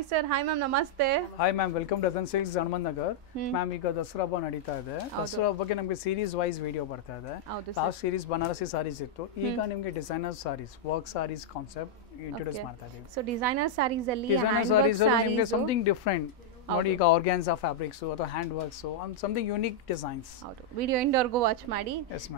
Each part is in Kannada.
Hi sir, hi ma'am, namaste. Hi ma'am, welcome to Ratan Silks, Janman Nagar. Ma'am, ಈಗ ದಸರಾ ಹಬ್ಬ ನಡೀತಾ ಇದೆ. ದಸರಾ ಹಬ್ಬಕ್ಕೆ ನಮಗೆ ಸೀರೀಸ್ ವೈಸ್ ವಿಡಿಯೋ ಬರ್ತಾ ಇದೆ. ಲಾಸ್ಟ್ ಸೀರೀಸ್ ಬನಾರಸಿ ಸಾರೀಸ್ ಇತ್ತು. ಈಗ ನಿಮಗೆ designer sarees, work sarees concept introduce ಮಾಡ್ತಾ ಇದ್ದೀವಿ. So designer sarees ಅಲ್ಲಿ ಡಿಸೈನರ್ ಸಾರೀಸ್ ಅಲ್ಲಿ ನಿಮಗೆ ಸಮಥಿಂಗ್ ಡಿಫರೆಂಟ್ ನೋಡಿ, ಈಗ ಆರ್ಗಾನ್ಸಾ ಫ್ಯಾಬ್ರಿಕ್ಸ್ ಅಥವಾ hand works something unique designs. ಹೌದು, ವಿಡಿಯೋ ಎಂಡ್ವರೆಗೂ ವಾಚ್ ಮಾಡಿ.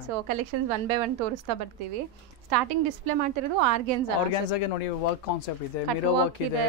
So collections one by one ತೋರಿಸ್ತಾ ಬರ್ತೀವಿ. ಸ್ಟಾರ್ಟಿಂಗ್ ಡಿಸ್ಪ್ಲೇ ಮಾಡ್ತಿರೋದು ಆರ್ಗಾನ್ಸಾ. ಆರ್ಗಾನ್ಸಾಗೆ ನೋಡಿ ವರ್ಕ್ ಕಾನ್ಸೆಪ್ಟ್ ಇದೆ, ಮಿರರ್ ವರ್ಕ್ ಇದೆ,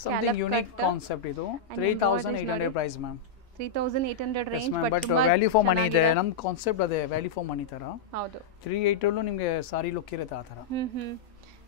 ಸಮಥಿಂಗ್ ಯೂನಿಕ್ ಕಾನ್ಸೆಪ್ಟ್. ಇದು 3800 price ma'am. 3800 range, but value for money ಇದೆ. ನಮ್ಮ ಕಾನ್ಸೆಪ್ಟ್ ಅದೇ, ವ್ಯಾಲ್ಯೂ ಫಾರ್ ಮನಿ ತರ. ಹೌದು, 38 ಅಲ್ಲೂ ನಿಮಗೆ ಸಾರಿ ಲುಕ್ ಇರುತ್ತೆ ಆ ತರ.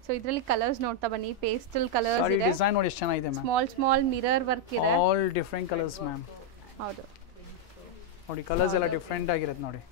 ಸೊ ಇದರಲ್ಲಿ ಕಲರ್ಸ್ ನೋಡ್ತಾ ಬನ್ನಿ. ಪೇಸ್ಟಲ್ ಕಲರ್ಸ್ ಸಾರಿ ಇದೆ, ಡಿಸೈನ್ ನೋಡಿ ಎಷ್ಟು ಚೆನ್ನಾಗಿದೆ ಮ್ಯಾಮ್. ಸ್ಮಾಲ್ ಮಿರರ್ ವರ್ಕ್ ಇದೆ, ಆಲ್ ಡಿಫರೆಂಟ್ ಕಲರ್ಸ್ ಮ್ಯಾಮ್. ಹೌದು ನೋಡಿ, ಕಲರ್ಸ್ ಎಲ್ಲ ಡಿಫರೆಂಟ್ ಆಗಿರುತ್ತೆ ನೋಡಿ.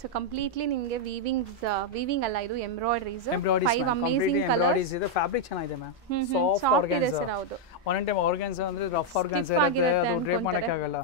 ಸೊ ಕಂಪ್ಲೀಟ್ಲಿ ನಿಮಗೆ ವೀವಿಂಗ್ ಅಲ್ಲ, ಇದು ಎಂಬ್ರಾಯ್ಡರೀಸ್. ಎಂಬ್ರಾಯ್ಡರೀಸ್, 5 ಅಮೇಜಿಂಗ್ ಎಂಬ್ರಾಯ್ಡರೀಸ್ ಇದೆ. ಫ್ಯಾಬ್ರಿಕ್ ಚೆನ್ನಾಗಿದೆ ಮ್ಯಾಮ್. Soft organza. ಹೌದು, ಒನ್ ಟೈಮ್ ಆರ್ಗಾನ್ಸಾ ಅಂದ್ರೆ ರಫ್ ಆರ್ಗಾನ್ಸಾ ಇರುತ್ತೆ, ಅದು ಡ್ರೇಪ್ ಮಾಡಕ್ಕೆ ಆಗಲ್ಲ.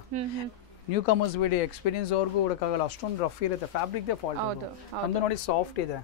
ನ್ಯೂ ಕಮರ್ಸ್ ಬಿಡಿ, ಎಕ್ಸ್ಪೀರಿಯನ್ಸ್ ಅವ್ರಿಗೂ ಹುಡುಕಾಗಲ್ಲ, ಅಷ್ಟೊಂದು ರಫ್ ಇರುತ್ತೆ. Fabric they fault. ಅದು ನೋಡಿ ಸಾಫ್ಟ್ ಇದೆ,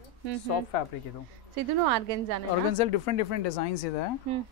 ಸಾಫ್ಟ್ ಫ್ಯಾಬ್ರಿಕ್ ಇದು. ಸೊ ಇದನ್ನು ಆರ್ಗಾನ್ಸಾನೇ. ಆರ್ಗಾನ್ಸಾ ಡಿಫರೆಂಟ್ ಡಿಸೈನ್ಸ್ ಇದೆ,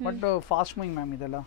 ಬಟ್ ಫಾಸ್ಟ್ ಮೂವಿಂಗ್ ಮ್ಯಾಮ್ ಇದೆಲ್ಲ.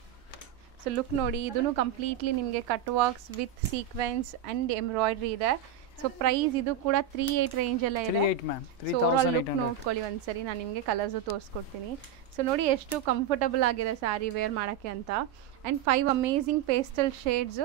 ಸೊ ಲುಕ್ ನೋಡಿ, ಇದನ್ನು ಕಂಪ್ಲೀಟ್ಲಿ ನಿಮಗೆ cut works with sequence and embroidery ಇದೆ. ಸೊ ಪ್ರೈಸ್ ಇದು ಕೂಡ 38 ರೇಂಜ್ ಎಲ್ಲ ಇದೆ. 38 ಮ್ಯಾಮ್, ಸೊ ಓವರಾಲ್ ಲುಕ್ ನೋಡ್ಕೊಳ್ಳಿ ಒಂದ್ಸರಿ. ನಾನು ನಿಮಗೆ ಕಲರ್ಸ್ ತೋರಿಸ್ಕೊಡ್ತೀನಿ. ಸೊ ನೋಡಿ ಎಷ್ಟು ಕಂಫರ್ಟಬಲ್ ಆಗಿದೆ ಸ್ಯಾರಿ ವೇರ್ ಮಾಡೋಕ್ಕೆ ಅಂತ. And 5 amazing pastel shades,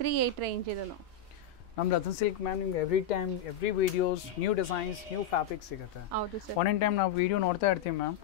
38 range ಇದನ್ನು. ನಮ್ಮ ರತನ್ ಸಿಲ್ಕ್ ಮ್ಯಾಮ್ ನಿಮ್ಗೆ every videos new designs, new fabric ಸಿಗುತ್ತೆ. ಹೌದು ಸರ್. ಒನ್ ಟೈಮ್ ನಾವು ವಿಡಿಯೋ ನೋಡ್ತಾ ಇರ್ತೀವಿ ಮ್ಯಾಮ್.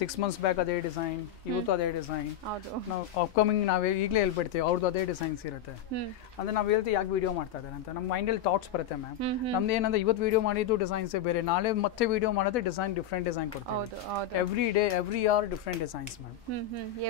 6 ಮಂತ್ಸ್ ಬ್ಯಾಕ್ ಅದೇ ಡಿಸೈನ್, ಇವತ್ತು ಅದೇ ಡಿಸೈನ್. ಹೌದು, ನಾವು ಅಪ್ಕಮಿಂಗ್ ನಾವು ಈಗಲೇ ಹೇಳ್ಬಿಡ್ತೀವಿ, ಅವ್ರದ್ದು ಅದೇ ಡಿಸೈನ್ಸ್ ಇರುತ್ತೆ. ಅಂದ್ರೆ ನಾವು ಹೇಳ್ತೀವಿ ಯಾಕೆ ವಿಡಿಯೋ ಮಾಡ್ತಾ ಇದ್ದಾರೆ ಅಂತ, ನಮ್ಮ ಮೈಂಡಲ್ಲಿ ಥಾಟ್ಸ್ ಬರುತ್ತೆ ಮ್ಯಾಮ್. ನಮ್ದು ಏನಂದ್ರೆ ಇವತ್ತು ವಿಡಿಯೋ ಮಾಡಿದ್ದು ಡಿಸೈನ್ಸೇ ಬೇರೆ, ನಾಳೆ ಮತ್ತೆ ವಿಡಿಯೋ ಮಾಡಿದ್ರೆ ಡಿಫ್ರೆಂಟ್ ಡಿಸೈನ್ ಕೊಡ್ತೀವಿ. Every day every hour different designs ma'am.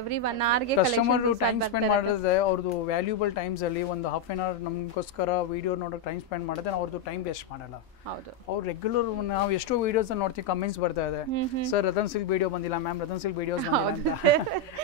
Every 1 ಅವರ್ಗೆ ಕಸ್ಟಮರ್ ಟೈಮ್ ಸ್ಪೆಂಡ್ ಮಾಡಿದ್ರೆ ಅವ್ರದ್ದು ವ್ಯಾಲ್ಯೂಬಲ್ ಟೈಮ್ಸ್ ಅಲ್ಲಿ ಒಂದು ಹಾಫ್ ಆನ್ ಅವರ್ ನಮಗೋಸ್ಕರ ವಿಡಿಯೋ ನೋಡೋಕೆ ಟೈಮ್ ಸ್ಪೆಂಡ್ ಮಾಡಿದ್ರೆ ಅವ್ರದ್ದು ಟೈಮ್ ವೇಸ್ಟ್ ಮಾಡಲ್ಲ. ಹೌದು, ಅವ್ರು ರೆಗ್ಯುಲರ್ ನಾವು ಎಷ್ಟೋ ವಿಡಿಯೋಸ್ ನೋಡ್ತೀವಿ, ಕಮೆಂಟ್ಸ್ ಬರ್ತಾ ಇದೆ, ಸರ್ ರತನ್ ಸಿಲ್ಕ್ ವಿಡಿಯೋ ಬಂದಿಲ್ಲ ಮ್ಯಾಮ್, ರತನ್ ಸಿಲ್ಕ್ ವಿಡಿಯೋಸ್ ಬಂದಿಲ್ಲ ಅಂತ.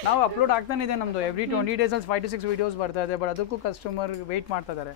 ನಾವು ಅಪ್ಲೋಡ್ ಆಗ್ತಾನೆ ಇದೆ ನಮ್ದು, ಎವ್ರಿ 20 days ಅಲ್ಲಿ 5 to 6 ವಿಡಿಯೋಸ್ ಬರ್ತಾ ಇದೆ, ಬಟ್ ಅದಕ್ಕೂ ಕಸ್ಟಮರ್ ವೇಟ್ ಮಾಡ್ತಾ ಇದ್ದಾರೆ.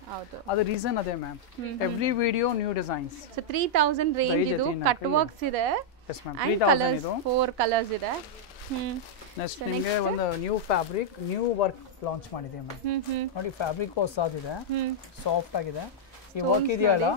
ಅದು ರೀಸನ್ ಅದೇ ma'am. Every video new designs. So 3000 range ಇದು, ಕಟ್ ವರ್ಕ್ಸ್ ಇದೆ. ಎಸ್ ಮ್ಯಾಮ್, 3000 ಇದು. 4 ಕಲರ್ಸ್ ಇದೆ. ನೆಕ್ಸ್ಟ್ ನಿಮಗೆ ಒಂದು new fabric, new work launch ಮಾಡಿದೆ ಮ್ಯಾಮ್. ನೋಡಿ ಫ್ಯಾಬ್ರಿಕ್ ಹೊಸದಿದೆ, ಸಾಫ್ಟ್ ಆಗಿದೆ. ಈ ವರ್ಕ್ ಇದೆಯಲ್ಲ,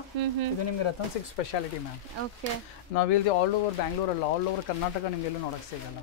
ಇದು ನಿಮ್ಗೆ Ratan silk speciality ma'am. Okay, ನಾವು ಇಲ್ಲಿ ಆಲ್ ಓವರ್ ಬ್ಯಾಂಗ್ಳೂರಲ್ಲ, ಆಲ್ ಓವರ್ ಕರ್ನಾಟಕ ನಿಮಗೆಲ್ಲೂ ನೋಡಕ್ಕೆ ಸಿಗಲ್ಲ.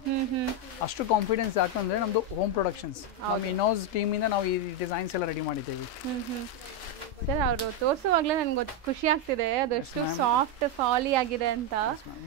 ಅಷ್ಟು ಕಾನ್ಫಿಡೆನ್ಸ್ ಯಾಕಂದ್ರೆ ನಮ್ದು ಹೋಮ್ ಪ್ರೊಡಕ್ಷನ್ಸ್, ನಮ್ಮ ಇನ್ಹೌಸ್ ಟೀಮಿಂದ ನಾವು ಈ ಡಿಸೈನ್ಸ್ ಎಲ್ಲ ರೆಡಿ ಮಾಡಿದ್ದೀವಿ. ಸರ್ ಅವರು ತೋರಿಸುವಾಗಲೇ ನನಗೆ ಖುಷಿ ಆಗ್ತಿದೆ, ಅದಷ್ಟು ಸಾಫ್ಟ್ ಫಾಲಿ ಆಗಿದೆ ಅಂತ.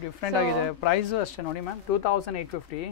ಡಿಫ್ರೆಂಟ್ ಆಗಿದೆ. ಪ್ರೈಸ್ ಅಷ್ಟೇ ನೋಡಿ ಮ್ಯಾಮ್, 2850.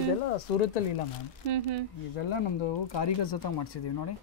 ಇದೆಲ್ಲ ಸೂರತ್ತಲ್ಲಿ ಇಲ್ಲ ಮ್ಯಾಮ್, ಇದೆಲ್ಲ ನಮ್ದು ಕಾರಿಗರ್ಸ್ ಹತ್ರ ಮಾಡಿಸಿದೀವಿ ನೋಡಿ.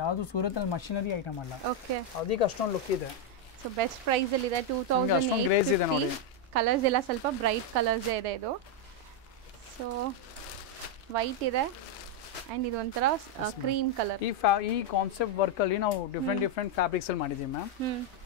ಯಾವುದು ಸೂರತ್ತಲ್ಲಿ ಮಷಿನರಿ ಐಟಮ್ ಅಲ್ಲ, ಅದಕ್ಕೆ ಅಷ್ಟೊಂದು ಲುಕ್ ಇದೆ. ಸೊ ಬೆಸ್ಟ್ ಪ್ರೈಸ್ ಅಲ್ಲಿ ಇದೆ, 2850. ಕಲರ್ಸ್ ಎಲ್ಲ ಸ್ವಲ್ಪ ಬ್ರೈಟ್ ಕಲರ್ಸ್ ಇದೆ. ಇದು ಸೊ ವೈಟ್ ಇದೆ ಅಂಡ್ ಇದು ಒಂಥರ ಕ್ರೀಮ್ ಕಲರ್. ಈ ಕಾನ್ಸೆಪ್ಟ್ ವರ್ಕ್ ಅಲ್ಲಿ ನಾವು ಡಿಫ್ರೆಂಟ್ ಫ್ಯಾಬ್ರಿಕ್ಸ್ ಅಲ್ಲಿ ಮಾಡಿದೀವಿ ಮ್ಯಾಮ್.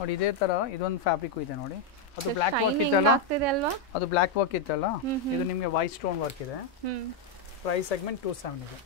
ನೋಡಿ ಇದೇ ತರ ಇದೊಂದು ಫ್ಯಾಬ್ರಿಕ್ ಇದೆ ನೋಡಿ, ಅದು ಬ್ಲಾಕ್ ವರ್ಕ್ ಇತ್ತಲ್ಲ, ಅದು ಬ್ಲಾಕ್ ವರ್ಕ್ ಇತ್ತಲ್ಲ, ಇದು ನಿಮಗೆ ವೈಟ್ ಸ್ಟೋನ್ ವರ್ಕ್ ಇದೆ. ಪ್ರೈಸ್ ಸೆಗ್ಮೆಂಟ್ 27 ಇದೆ.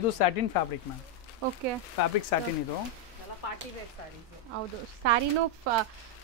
ಇದು satin fabric ma'am. Okay, fabric satin ಇದು. ಹೌದು, ಸ್ಯಾರಿನೂ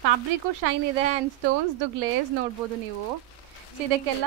ಫ್ಯಾಬ್ರಿಕ್ ಶೈನ್ ಇದೆ ಅಂಡ್ ಸ್ಟೋನ್ಸ್ ದು ಗ್ಲೇಸ್ ನೋಡ್ಬೋದು ನೀವು. ಇದಕ್ಕೆಲ್ಲ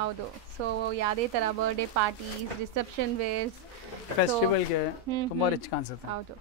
ಹೌದು. ಸೊ ಯಾವುದೇ ತರ ಬರ್ಡೇ ಪಾರ್ಟೀಸ್, ರಿಸೆಪ್ಷನ್ ವೇರ್ಸ್, ಫೆಸ್ಟಿವಲ್ಗೆ ತುಂಬಾ ರಿಚ್ ಕಾಣಿಸುತ್ತೆ. ಹೌದು.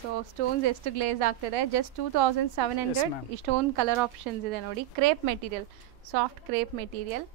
ಸೊ ಸ್ಟೋನ್ಸ್ ಎಷ್ಟು ಗ್ಲೇಸ್ ಆಗ್ತಿದೆ, ಜಸ್ಟ್ 2700. ಇಷ್ಟೊಂದು ಕಲರ್ ಆಪ್ಷನ್ಸ್ ಇದೆ ನೋಡಿ. Crepe material, soft crepe material.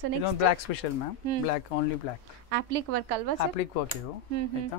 So next black special ma'am, black only block. ಅಪ್ಲಿಕ್ work ಅಲ್ವಾ ಸರ್? ಅಪ್ಲಿಕ್ ವರ್ಕ್ ಇದು. ಆಯ್ತಾ,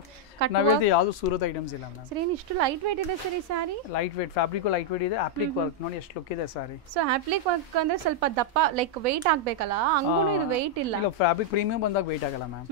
ನಾವೇಳ್ದು ಯಾವುದು ಸೂರತ್ ಐಟಮ್ಸ್ ಇಲ್ಲ ಮ್ಯಾಮ್. ಸರ್ ಏನು ಇಷ್ಟು ಲೈಟ್ ವೇಟ್ ಇದೆ ಸರ್ ಈ sari? Light weight fabric, light weight ಇದೆ. ಅಪ್ಲಿಕ್ ವರ್ಕ್ ನೋಡಿ ಎಷ್ಟು ಲುಕ್ ಇದೆ ಸಾರಿ. ಸೊ ಅಪ್ಲಿಕ್ ವರ್ಕ್ ಅಂದ್ರೆ ಸ್ವಲ್ಪ ದಪ್ಪ, ಲೈಕ್ ವೆಯ್ಟ್ ಆಗಬೇಕಲ್ಲ, ಹಂಗೂ ಇದು ವೆಯ್ಟ್ ಇಲ್ಲ. ಇಲ್ಲ, ಫ್ಯಾಬ್ರಿಕ್ ಪ್ರೀಮಿಯಂ ಬಂದಾಗ ವೆಯ್ಟ್ ಆಗಲ್ಲ ಮ್ಯಾಮ್.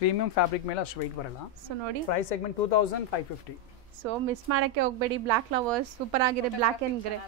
ಪ್ರೀಮಿಯಂ ಫ್ಯಾಬ್ರಿಕ್ ಮೇಲೆ ಅಷ್ಟು ವೆಯ್ಟ್ ಬರಲ್ಲ. ಸೊ ನೋಡಿ ಪ್ರೈಸ್ ಸೆಗ್ಮೆಂಟ್ 2550. ಸೊ ಮಿಸ್ ಮಾಡಕ್ಕೆ ಹೋಗಬೇಡಿ. ಬ್ಲಾಕ್ ಲವರ್ಸ್ ಸೂಪರ್ ಆಗಿದೆ, ಬ್ಲಾಕ್ ಅಂಡ್ ಗ್ರೇ.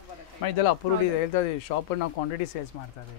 ಇದೆಲ್ಲ ಅಪ್ರೂವ್ಡ್ ಇದೆ, ಹೇಳ್ತಾ ಇದೀವಿ ಶಾಪಲ್ಲಿ ನಾವು ಕ್ವಾಂಟಿಟಿ ಸೇಲ್ಸ್ ಮಾಡ್ತಾ ಇದೀವಿ.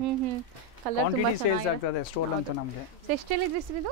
ಕಲರ್ ತುಂಬಾ ಕ್ವಾಂಟಿಟಿ ಸೇಲ್ಸ್ ಆಗ್ತದೆ ಸ್ಟೋರ್ ಅಂತ ನಮಗೆ. ಎಷ್ಟು ಹೇಳಿದ್ರಿ ಸರ್ ಇದು?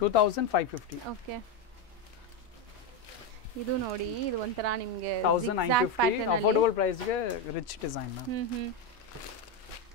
2550. ಓಕೆ, ಇದು ನೋಡಿ, ಇದು ಒಂಥರ ನಿಮಗೆ 1950 ಅಫೋರ್ಡಬಲ್ ಪ್ರೈಸ್ ಗೆ ರಿಚ್ ಡಿಸೈನ್.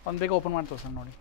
ಒಂದು ಬೇಗ ಓಪನ್ ಮಾಡಿ ತೋರಿಸೋಣ ನೋಡಿ.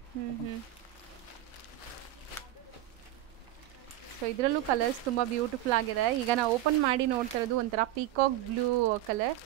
ಸೊ ಇದರಲ್ಲೂ ಕಲರ್ಸ್ ತುಂಬ ಬ್ಯೂಟಿಫುಲ್ ಆಗಿದೆ. ಈಗ ನಾವು ಓಪನ್ ಮಾಡಿ ನೋಡ್ತಾ ಇರೋದು ಒಂಥರ peacock blue colour.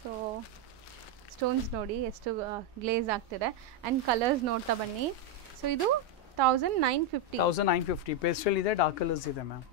So stones ನೋಡಿ ಎಷ್ಟು ಗ್ಲೇಸ್ ಆಗ್ತಿದೆ ಆ್ಯಂಡ್ ಕಲರ್ಸ್ ನೋಡ್ತಾ ಬನ್ನಿ. ಸೊ ಇದು 1950 ಪೇಸ್ಟಲ್ ಇದೆ, ಡಾರ್ಕ್ ಕಲರ್ಸ್ ಇದೆ ma'am,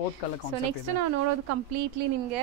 both colour so concept next ನಾವು ನೋಡೋದು ಕಂಪ್ಲೀಟ್ಲಿ ನಿಮಗೆ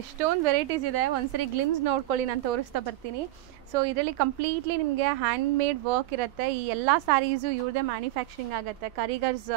ಎಷ್ಟೊಂದು ವೆರೈಟೀಸ್ ಇದೆ. ಒಂದ್ಸರಿ ಗ್ಲಿಮ್ಸ್ ನೋಡ್ಕೊಳ್ಳಿ, ನಾನು ತೋರಿಸ್ತಾ ಬರ್ತೀನಿ. ಸೊ ಇದರಲ್ಲಿ ಕಂಪ್ಲೀಟ್ಲಿ ನಿಮಗೆ ಹ್ಯಾಂಡ್ ಮೇಡ್ ವರ್ಕ್ ಇರುತ್ತೆ. ಈ ಎಲ್ಲ ಸ್ಯಾರೀಸು ಇವ್ರದೇ ಮ್ಯಾನುಫ್ಯಾಕ್ಚರಿಂಗ್ ಆಗುತ್ತೆ. ಕಾರಿಗರ್ಸ್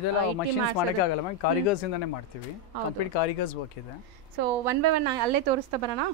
ಇದೆಲ್ಲ ಮಷಿನ್ಸ್ ಮಾಡೋಕ್ಕಾಗಲ್ಲ ಮ್ಯಾಮ್, ಕಾರಿಗರ್ಸ್ ಇಂದಾನೆ ಮಾಡ್ತೀವಿ, ಕಂಪ್ಲೀಟ್ ಕಾರಿಗರ್ಸ್ ವರ್ಕ್ ಇದೆ. ಸೊ ಒನ್ ಬೈ ಒನ್ ಅಲ್ಲೇ ತೋರಿಸ್ತಾ ಬರೋಣ,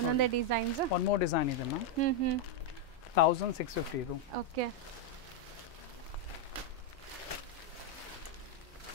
ಒಂದೊಂದೇ ಡಿಸೈನ್ಸ್. ಒನ್ ಮೋರ್ ಡಿಸೈನ್ ಇದೆ ಮ್ಯಾಮ್, 1650 ಇದು. ಓಕೆ,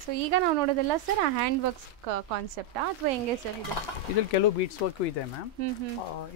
ಸೊ ಈಗ ನಾವು ನೋಡೋದೆಲ್ಲ ಸರ್ ಹ್ಯಾಂಡ್ ವರ್ಕ್ಸ್ ಕಾನ್ಸೆಪ್ಟಾ ಅಥವಾ ಹೆಂಗೆ ಸರ್ ಇದು? ಇದ್ರಲ್ಲಿ ಕೆಲವು ಬೀಟ್ಸ್ ವರ್ಕು ಇದೆ ಮ್ಯಾಮ್.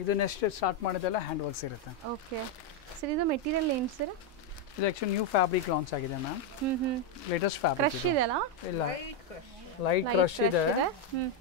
ಇದು ನೆಕ್ಸ್ಟ್ ಸ್ಟಾರ್ಟ್ ಮಾಡೋದೆಲ್ಲ ಹ್ಯಾಂಡ್ ವರ್ಕ್ಸ್ ಇರುತ್ತೆ. ಓಕೆ ಸರ್, ಇದು ಮೆಟೀರಿಯಲ್ ಏನು ಸರ್? ಇದು ಆ್ಯಕ್ಚುಲಿ ನ್ಯೂ ಫ್ಯಾಬ್ರಿಕ್ ಲಾಂಚ್ ಆಗಿದೆ ಮ್ಯಾಮ್, ಲೇಟೆಸ್ಟ್ ಫ್ಯಾಬ್ರಿಕ್. ಕ್ರಶ್ ಇದೆಲ್ಲ? ಇಲ್ಲ, ಲೈಟ್ ಕ್ರಶ್ ಇದೆ,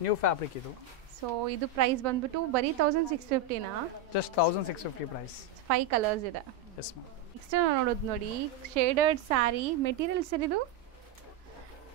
ನ್ಯೂ ಫ್ಯಾಬ್ರಿಕ್ ಇದು. ಸೊ ಇದು ಪ್ರೈಸ್ ಬಂದ್ಬಿಟ್ಟು ಬರೀ 1650ನಾ? Just 1650 price. 5 ಕಲರ್ಸ್ ಇದೆ. Yes ma'am. ನೆಕ್ಸ್ಟ್ ನಾವು ನೋಡೋದು ನೋಡಿ ಶೇಡೆಡ್ ಸ್ಯಾರಿ ಮೆಟೀರಿಯಲ್ ಸರ್. ಇದು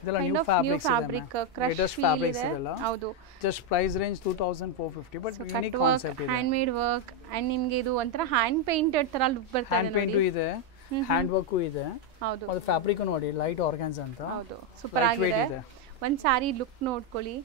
ಇದೆಲ್ಲ ನ್ಯೂ ಫ್ಯಾಬ್ರಿಕ್, ಲೇಟೆಸ್ಟ್ ಫ್ಯಾಬ್ರಿಕ್ಸ್ ಇದೆಲ್ಲ. ಹೌದು, just price range 2450, but unique concept ಇದೆ. ಹ್ಯಾಂಡ್ ಮೇಡ್ ವರ್ಕ್ ಅಂಡ್ ನಿಮಗೆ ಇದು ಒಂಥರ ಹ್ಯಾಂಡ್ ಪೇಂಟೆಡ್ ತರ ಲುಕ್ ಬರ್ತದೆ. ಹ್ಯಾಂಡ್ ಪೇಂಟು ಇದೆ, ಹ್ಯಾಂಡ್ ವರ್ಕು ಇದೆ. ಹೌದು, ಅದು ಫ್ಯಾಬ್ರಿಕ್ ನೋಡಿ, ಲೈಟ್ ಆರ್ಗನ್ಸ್ ಅಂತ. ಹೌದು, ಸೂಪರ್ ಆಗಿದೆ. ಒಂದು ಸ್ಯಾರಿ ಲುಕ್ ನೋಡ್ಕೊಳ್ಳಿ,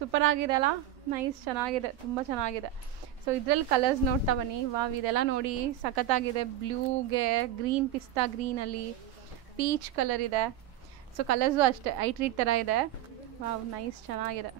ಸೂಪರ್ ಆಗಿದೆ ಅಲ್ಲ, ನೈಸ್, ಚೆನ್ನಾಗಿದೆ, ತುಂಬ ಚೆನ್ನಾಗಿದೆ. ಸೊ ಇದರಲ್ಲಿ ಕಲರ್ಸ್ ನೋಡ್ತಾ ಬನ್ನಿ. ವಾವ್, ಇದೆಲ್ಲ ನೋಡಿ ಸಖತ್ತಾಗಿದೆ. ಬ್ಲೂಗೆ ಗ್ರೀನ್, ಪಿಸ್ತಾ ಗ್ರೀನಲ್ಲಿ ಪೀಚ್ ಕಲರ್ ಇದೆ. ಸೊ ಕಲರ್ಸು ಅಷ್ಟೇ ಐಟ್ರೀಟ್ ಥರ ಇದೆ. ವಾವ್, ನೈಸ್, ಚೆನ್ನಾಗಿದೆ.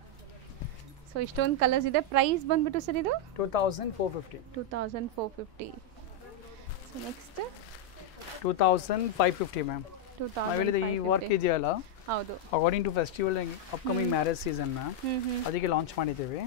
ಸೊ ಇಷ್ಟೊಂದು ಕಲರ್ಸ್ ಇದೆ. ಪ್ರೈಸ್ ಬಂದ್ಬಿಟ್ಟು ಸರ್ ಇದು 2450. So next 2550 ma'am. ನಾವೇಳಿದ ಈ ವರ್ಕ್ ಇದೆಯಲ್ಲ, ಹೌದು, according to festival upcoming marriage season ಅದಕ್ಕೆ ಲಾಂಚ್ ಮಾಡಿದ್ದೀವಿ.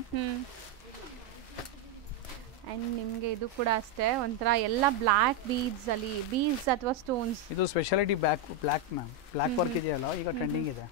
ಆ್ಯಂಡ್ ನಿಮಗೆ ಇದು ಕೂಡ ಅಷ್ಟೇ ಒಂಥರ ಎಲ್ಲ ಬ್ಲ್ಯಾಕ್ ಬೀಡ್ಸ್ ಅಲ್ಲಿ, ಬೀಡ್ಸ್ ಅಥವಾ ಸ್ಟೋನ್ಸ್. ಇದು speciality black ma'am, black work ಇದೆಯಲ್ಲ ಈಗ ಟ್ರೆಂಡಿಂಗ್ ಇದೆ.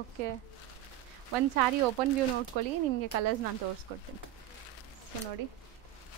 ಓಕೆ, ಒಂದು ಸ್ಯಾರಿ ಓಪನ್ ವ್ಯೂ ನೋಡ್ಕೊಳ್ಳಿ, ನಿಮಗೆ ಕಲರ್ಸ್ ನಾನು ತೋರಿಸ್ಕೊಡ್ತೀನಿ. ಸೊ ನೋಡಿ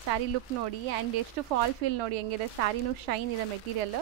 ಸ್ಯಾರಿ ಲುಕ್ ನೋಡಿ ಆ್ಯಂಡ್ ಎಷ್ಟು ಫಾಲ್ ಫೀಲ್ ನೋಡಿ ಹೆಂಗಿದೆ. ಸ್ಯಾರಿನೂ ಶೈನ್ ಇದೆ ಮೆಟೀರಿಯಲ್.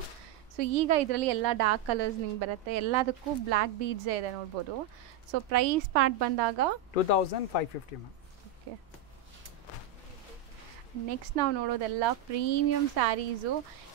ಸೊ ಈಗ ಇದರಲ್ಲಿ ಎಲ್ಲ ಡಾರ್ಕ್ ಕಲರ್ಸ್ ನಿಮ್ಗೆ ಬರುತ್ತೆ, ಎಲ್ಲದಕ್ಕೂ ಬ್ಲ್ಯಾಕ್ ಬೀಡ್ಸೇ ಇದೆ ನೋಡ್ಬೋದು. ಸೊ ಪ್ರೈಸ್ ಪಾರ್ಟ್ ಬಂದಾಗ 2550 ಮ್ಯಾಮ್. ಓಕೆ, ನೆಕ್ಸ್ಟ್ ನಾವು ನೋಡೋದೆಲ್ಲ ಪ್ರೀಮಿಯಂ ಸ್ಯಾರೀಸು.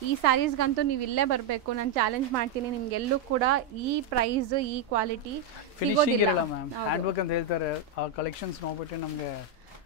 ಈ ಸ್ಯಾರೀಸ್ಗಂತೂ ನೀವು ಇಲ್ಲೇ ಬರಬೇಕು, ನಾನು ಚಾಲೆಂಜ್ ಮಾಡ್ತೀನಿ, ನಿಮ್ಗೆಲ್ಲೂ ಕೂಡ ಈ ಪ್ರೈಸ್ ಈ ಕ್ವಾಲಿಟಿ ಫಿನಿಶಿಂಗ್ ಇರಲ್ಲ ಮ್ಯಾಮ್. ಹ್ಯಾಂಡ್ ವರ್ಕ್ ಅಂತ ಹೇಳ್ತಾರೆ, ಆ ಕಲೆಕ್ಷನ್ಸ್ ನೋಡ್ಬಿಟ್ಟು ನಮಗೆ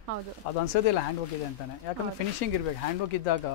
ಹೌದು ಅದು ಅನ್ಸೋದಿಲ್ಲ ಹ್ಯಾಂಡ್ ವರ್ಕ್ ಇದೆ ಅಂತಾನೆ. ಯಾಕಂದ್ರೆ ಫಿನಿಶಿಂಗ್ ಇರಬೇಕು. ಹ್ಯಾಂಡ್ ವರ್ಕ್ ಇದ್ದಾಗ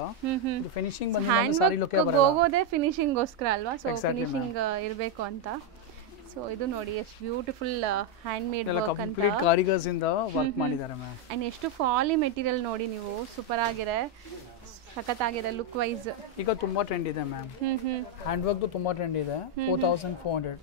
ಫಿನಿಶಿಂಗ್ ಬಂದ್ರೆ ಸಾರಿ ಲುಕ್ ಹೋಗೋದೇ ಫಿನಿಶಿಂಗ್ಗೋಸ್ಕರ ಅಲ್ವಾ? ಸೊ ಫಿನಿಶಿಂಗ್ ಇರಬೇಕು ಅಂತ. ಸೊ ಇದು ನೋಡಿ ಎಷ್ಟು ಬ್ಯೂಟಿಫುಲ್ ಹ್ಯಾಂಡ್ ಮೇಡ್ ವರ್ಕ್ ಅಂತ, ಕಂಪ್ಲೀಟ್ ಕಾರಿಗರ್ಸ್ ಇಂದ ವರ್ಕ್ ಮಾಡಿದ್ದಾರೆ ಮ್ಯಾಮ್. ಅಂಡ್ ಎಷ್ಟು ಫಾಲಿ ಮೆಟೀರಿಯಲ್ ನೋಡಿ ನೀವು, ಸೂಪರ್ ಆಗಿದೆ, ಸಖತ್ತಾಗಿದೆ ಲುಕ್ ವೈಸ್. ಈಗ ತುಂಬಾ ಟ್ರೆಂಡ್ ಇದೆ ಮ್ಯಾಮ್, ಹ್ಯಾಂಡ್ ವರ್ಕ್ ತುಂಬಾ ಟ್ರೆಂಡ್ ಇದೆ. 4400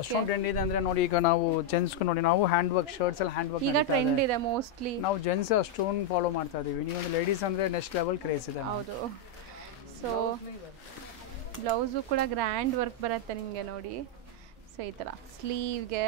ಅಷ್ಟೊಂದು ಟ್ರೆಂಡ್ ಇದೆ ಅಂದ್ರೆ ನೋಡಿ. ಈಗ ನಾವು ಜೆಂಟ್ಸ್ ನೋಡಿ, ನಾವು ಹ್ಯಾಂಡ್ ವರ್ಕ್ ಶರ್ಟ್ಸ್ ಅಲ್ಲಿ ಹ್ಯಾಂಡ್ ವರ್ಕ್ ಈಗ ಟ್ರೆಂಡ್ ಇದೆ ಮೋಸ್ಟ್ಲಿ. ನಾವು ಜೆಂಟ್ಸ್ ಅಷ್ಟೊಂದು ಫಾಲೋ ಮಾಡ್ತಾ ಇದೀವಿ. ನೀವು ಲೇಡೀಸ್ ಅಂದ್ರೆ ನೆಕ್ಸ್ಟ್ ಲೆವೆಲ್ ಕ್ರೇಜ್ ಇದೆ. ಹೌದು, ಸೊ ಬ್ಲೌಸು ಕೂಡ ಗ್ರ್ಯಾಂಡ್ ವರ್ಕ್ ಬರುತ್ತೆ ನಿಮಗೆ ನೋಡಿ. ಸೊ ಈ ಥರ ಸ್ಲೀವ್ಗೆ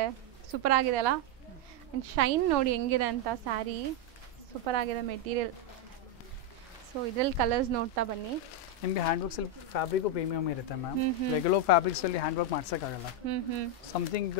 ಸೂಪರ್ ಆಗಿದೆ ಅಲ್ಲ. ಆ್ಯಂಡ್ ಶೈನ್ ನೋಡಿ ಹೆಂಗಿದೆ ಅಂತ, ಸ್ಯಾರಿ ಸೂಪರ್ ಆಗಿದೆ ಮೆಟೀರಿಯಲ್. ಸೊ ಇದರಲ್ಲಿ ಕಲರ್ಸ್ ನೋಡ್ತಾ ಬನ್ನಿ. ನಿಮಗೆ ಹ್ಯಾಂಡ್ ವರ್ಕ್ಸ್ ಅಲ್ಲಿ ಫ್ಯಾಬ್ರಿಕ್ ಪ್ರೀಮಿಯಂ ಇರುತ್ತೆ ಮ್ಯಾಮ್. ರೆಗ್ಯುಲರ್ ಫ್ಯಾಬ್ರಿಕ್ಸ್ ಅಲ್ಲಿ ಹ್ಯಾಂಡ್ ವರ್ಕ್ ಮಾಡ್ಸೋಕ್ಕಾಗಲ್ಲ, ಸಮಥಿಂಗ್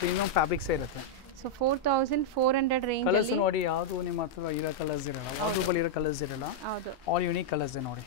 ಪ್ರೀಮಿಯಂ ಫ್ಯಾಬ್ರಿಕ್ಸ್ ಇರುತ್ತೆ. ಸೊ 4400 ರೇಂಜ್ ಕಲರ್ಸ್ ನೋಡಿ, ಯಾವುದು ನಿಮ್ಮ ಹತ್ರ ಇರೋ ಕಲರ್ಸ್ ಇರಲ್ಲ, ವಾಟರ್ಫಾಲ್ ಇರೋ ಕಲರ್ಸ್ ಇರಲ್ಲ. ಹೌದು, ಆಲ್ ಯೂನಿಕ್ ಕಲರ್ಸ್ ನೋಡಿ.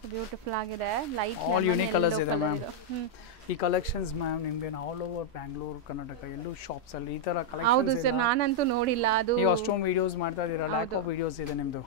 ಸೊ ಬ್ಯೂಟಿಫುಲ್ ಆಗಿದೆ, ಲೈಟ್ ಆಲ್ ಯೂನಿಕ್ ಕಲರ್ಸ್ ಇದೆ ಮ್ಯಾಮ್. ಈ ಕಲೆಕ್ಷನ್ಸ್ ಮ್ಯಾಮ್ ನಿಮಗೆ ಆಲ್ ಓವರ್ ಬ್ಯಾಂಗ್ಳೂರ್, ಕರ್ನಾಟಕ ಎಲ್ಲೂ ಶಾಪ್ಸ್ ಅಲ್ಲಿ ಈ ತರ ಕಲೆಕ್ಷನ್ಸ್. ಹೌದು ಸರ್, ನಾನಂತೂ ನೋಡಿಲ್ಲ. ಅದು ನೀವು ಅಷ್ಟೊಂದು ವಿಡಿಯೋಸ್ ಮಾಡ್ತಾ ಇದೀರಾ, ಲ್ಯಾಕ್ ಆಫ್ ವಿಡಿಯೋಸ್ ಇದೆ ನಿಮ್ದು.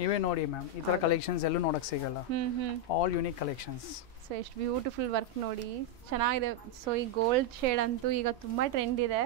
ನೀವೇ ನೋಡಿ ಮ್ಯಾಮ್, ಈ ತರ ಕಲೆಕ್ಷನ್ಸ್ ಎಲ್ಲೂ ನೋಡಕ್ ಸಿಗಲ್ಲ. All unique collections. ಸೊ ಎಷ್ಟು ಬ್ಯೂಟಿಫುಲ್ ವರ್ಕ್ ನೋಡಿ, ಚೆನ್ನಾಗಿದೆ. ಸೊ ಈ ಗೋಲ್ಡ್ ಶೇಡ್ ಅಂತೂ ಈಗ ತುಂಬಾ ಟ್ರೆಂಡ್ ಇದೆ.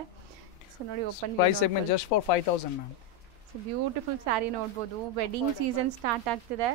ಸೊ ನೋಡಿ open price segment just for 5000 ma'am. So beautiful saree ನೋಡ್ಬೋದು. ವೆಡ್ಡಿಂಗ್ ಸೀಸನ್ ಸ್ಟಾರ್ಟ್ ಆಗ್ತಿದೆ.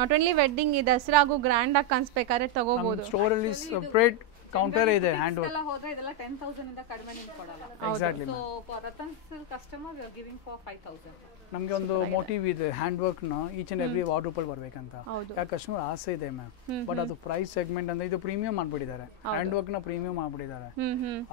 ನಾಟ್ ಓನ್ಲಿ ವೆಡ್ಡಿಂಗ್, ಈ ದಸರಾಗೂ ಗ್ರ್ಯಾಂಡ್ ಆಗಿ ಕಾಣಿಸ್ಬೇಕಾದ್ರೆ ತಗೋಬಹುದು. ಸ್ಟೋರ್ ಅಲ್ಲಿ ಸೆಪರೇಟ್ ಕೌಂಟರ್ ಇದೆ. ಹ್ಯಾಂಡ್ ವರ್ಕ್ ಎಲ್ಲ ಹೋದ್ರೆ ಇದೆಲ್ಲ 10000 ಇಂದ ಕಡಿಮೆ ನಿಮಗೆ ಕೊಡಲ್ಲ. Exactly. So for Ratan silk customer we are giving for 5000. ನಮಗೆ ಒಂದು ಮೋಟಿವ್ ಇದೆ, ಹ್ಯಾಂಡ್ ವರ್ಕ್ ನ ಈಚ್ ಅಂಡ್ ಎವ್ರಿ ವಾರ್ಡ್ರೋಬ್ ಅಲ್ಲಿ ಬರ್ಬೇಕಂತ. ಯಾಕೆ ಕಸ್ಟಮರ್ ಆಸೆ ಇದೆ ಮ್ಯಾಮ್. ಬಟ್ ಅದು ಪ್ರೈಸ್ ಸೆಗ್ಮೆಂಟ್ ಅಂದ್ರೆ ಇದು ಪ್ರೀಮಿಯಂ ಮಾಡ್ಬಿಟ್ಟಿದ್ದಾರೆ, ಹ್ಯಾಂಡ್ ವರ್ಕ್ ನ ಪ್ರೀಮಿಯಂ ಮಾಡ್ಬಿಟ್ಟಿದ್ದಾರೆ.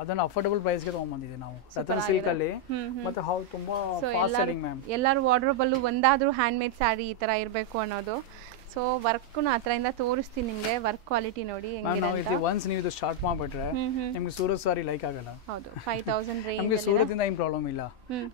ಅದನ್ನ ಅಫೋರ್ಡಬಲ್ ಪ್ರೈಸ್ ಗೆ ತಗೊಂಡ್ಬಂದಿದ್ದೀವಿ ನಾವು ರತನ್ ಸಿಲ್ಕ್ ಅಲ್ಲಿ. ಮತ್ತೆ ಹೌ ತುಂಬಾ ಫಾಸ್ಟ್ ಸೆಲ್ಲಿಂಗ್ ಮ್ಯಾಮ್. ಎಲ್ಲರೂ ವಾರ್ಡ್ರೋಬ್ ಅಲ್ಲೂ ಒಂದಾದ್ರೂ ಹ್ಯಾಂಡ್ ಮೇಡ್ ಸ್ಯಾರಿ ಈ ತರ ಇರಬೇಕು ಅನ್ನೋದು. ಸೊ ವರ್ಕ್ನ ಹತ್ರದಿಂದ ತೋರಿಸ್ತೀನಿ ನಿಮಗೆ, ವರ್ಕ್ ಕ್ವಾಲಿಟಿ ನೋಡಿ ಮ್ಯಾಮ್. ನಾವು ಇದು ಒನ್ಸ್ ನೀವು ಇದು ಸ್ಟಾರ್ಟ್ ಮಾಡಿಬಿಟ್ರೆ ನಿಮಗೆ ಸೂರತ್ ಸಾರಿ ಲೈಕ್ ಆಗಲ್ಲ. ಹೌದು 5000 ರೇಂಜ್. ನಮಗೆ ಸೂರತಿಂದ ಏನು ಪ್ರಾಬ್ಲಮ್ ಇಲ್ಲ,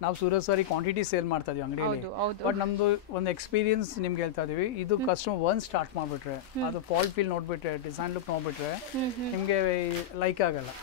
ನಾವು ಸೂರತ್ ಸಾರಿ ಕ್ವಾಂಟಿಟಿ ಸೇಲ್ ಮಾಡ್ತಾ ಇದೀವಿ ಅಂಗಡಿಯಲ್ಲಿ. ಬಟ್ ನಮ್ದು ಒಂದು ಎಕ್ಸ್ಪೀರಿಯನ್ಸ್ ನಿಮ್ಗೆ ಹೇಳ್ತಾ ಇದೀವಿ, ಇದು ಕಸ್ಟಮರ್ ಒನ್ಸ್ ಸ್ಟಾರ್ಟ್ ಮಾಡಿಬಿಟ್ರೆ ಅದು ಫಾಲ್ ಫೀಲ್ ನೋಡ್ಬಿಟ್ರೆ ಡಿಸೈನ್ ಲುಕ್ ನೋಡ್ಬಿಟ್ರೆ ನಿಮಗೆ ಲೈಕ್ ಆಗಲ್ಲ.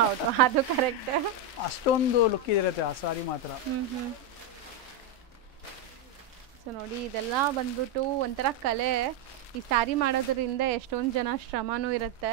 ಹೌದು ಅದು ಕರೆಕ್ಟ್. ಅಷ್ಟೊಂದು ಲುಕ್ ಇದಿರುತ್ತೆ ಆ ಸಾರಿ ಮಾತ್ರ. ಸೊ ನೋಡಿ ಇದೆಲ್ಲ ಬಂದ್ಬಿಟ್ಟು ಒಂಥರ ಕಲೆ. ಈ ಸ್ಯಾರಿ ಮಾಡೋದ್ರಿಂದ ಎಷ್ಟೊಂದು ಜನ ಶ್ರಮನೂ ಇರುತ್ತೆ.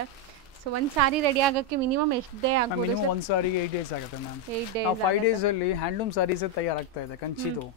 ಸೊ ಒಂದು ಸ್ಯಾರಿ ರೆಡಿ ಆಗೋಕ್ಕೆ ಮಿನಿಮಮ್ ಎಷ್ಟು ಡೇ ಆಗ್ಬೋದು? ಮಿನಿಮಮ್ ಒಂದು ಸಾರಿಗೆ 8 ಡೇಸ್ ಆಗುತ್ತೆ ಮ್ಯಾಮ್. 8 ಡೇಸ್. ನಾವು 5 ಡೇಸ್ ಅಲ್ಲಿ ಹ್ಯಾಂಡ್ಲೂಮ್ ಸಾರೀಸ್ ತಯಾರಾಗ್ತಾ ಇದೆ ಕಂಚಿದು.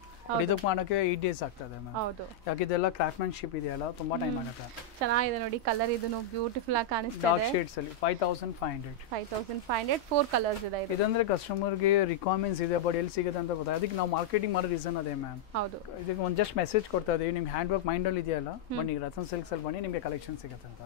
ಇದಕ್ಕೆ ಮಾಡೋಕ್ಕೆ 8 ಡೇಸ್ ಆಗ್ತದೆ ಮ್ಯಾಮ್. ಹೌದು, ಯಾಕೆ ಇದೆಲ್ಲ ಕ್ರಾಫ್ಟ್ಮನ್ಶಿಪ್ ಇದೆಯಲ್ಲ ತುಂಬಾ ಟೈಮ್ ಆಗುತ್ತೆ. ಚೆನ್ನಾಗಿದೆ ನೋಡಿ ಕಲರ್, ಇದನ್ನು ಬ್ಯೂಟಿಫುಲ್ ಆಗಿ ಕಾಣಿಸ್ತಾ ಡಾರ್ಕ್ ಶೇಡ್ಸ್ ಅಲ್ಲಿ 5500. 5500 4 ಕಲರ್ಸ್ ಇದೆ. ಇದಂದ್ರೆ ಕಸ್ಟಮರ್ಗೆ ರಿಕ್ವೈರ್ಮೆಂಟ್ಸ್ ಇದೆ, ಬಟ್ ಎಲ್ಲಿ ಸಿಗುತ್ತೆ ಅಂತ ಗೊತ್ತಾಗ ಅದಕ್ಕೆ ನಾವು ಮಾರ್ಕೆಟಿಂಗ್ ಮಾಡೋ ರೀಸನ್ ಅದೇ ಮ್ಯಾಮ್. ಹೌದು, ಇದಕ್ಕೆ ಒಂದು ಜಸ್ಟ್ ಮೆಸೇಜ್ ಕೊಡ್ತಾ ಇದೀವಿ, ನಿಮ್ಗೆ ಹ್ಯಾಂಡ್ ವರ್ಕ್ ಮೈಂಡಲ್ಲಿ ಇದೆಯಲ್ಲ ಬನ್ನಿ ರತನ್ ಸಿಲ್ಕ್ಸ್ ಅಲ್ಲಿ ಬನ್ನಿ, ನಿಮಗೆ ಕಲೆಕ್ಷನ್ ಸಿಗುತ್ತೆ ಅಂತ.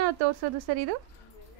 ನಾವು ತೋರಿಸೋದು ಸರ್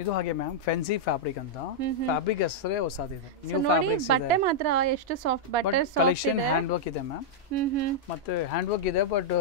ಇದು ಹಾಗೆ ಮ್ಯಾಮ್ ಫ್ಯಾನ್ಸಿ ಫ್ಯಾಬ್ರಿಕ್ ಅಂತ. ಫ್ಯಾಬ್ರಿಕ್ ಹೆಸರೇ ಹೊಸದಿದೆ, ನ್ಯೂ ನೋಡಿ ಫ್ಯಾಬ್ರಿಕ್ಸ್ ಇದೆ. ಬಟ್ಟೆ ಮಾತ್ರ ಎಷ್ಟು ಸಾಫ್ಟ್, ಬಟ್ಟೆ ಸಾಫ್ಟ್ ಕಲೆಕ್ಷನ್ ಇದೆ. ಹ್ಯಾಂಡ್ ವರ್ಕ್ ಇದೆ ಮ್ಯಾಮ್. ಮತ್ತೆ ಹ್ಯಾಂಡ್ ವರ್ಕ್ ಇದೆ, ಬಟ್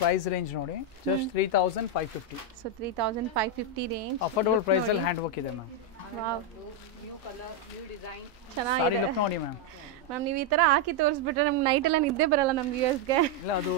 ಪ್ರೈಸ್ ರೇಂಜ್ ನೋಡಿ just 3550. So 3550 range, affordable price ಅಲ್ಲಿ ಹ್ಯಾಂಡ್ ವರ್ಕ್ ಇದೆ ma'am. Wow, new colour, new design. Sari ಚೆನ್ನಾಗಿದೆ ಲುಕ್ ನೋಡಿ ಮ್ಯಾಮ್. ಮ್ಯಾಮ್ ನೀವು ಈ ತರ ಹಾಕಿ ತೋರಿಸ್ಬಿಟ್ರೆ ನಮ್ಗೆ ನೈಟ್ ಎಲ್ಲ ನಿದ್ದೆ ಬರಲ್ಲ ನಮ್ಮ ವ್ಯೂಯರ್ಸ್ಗೆ. ಇಲ್ಲ ಅದು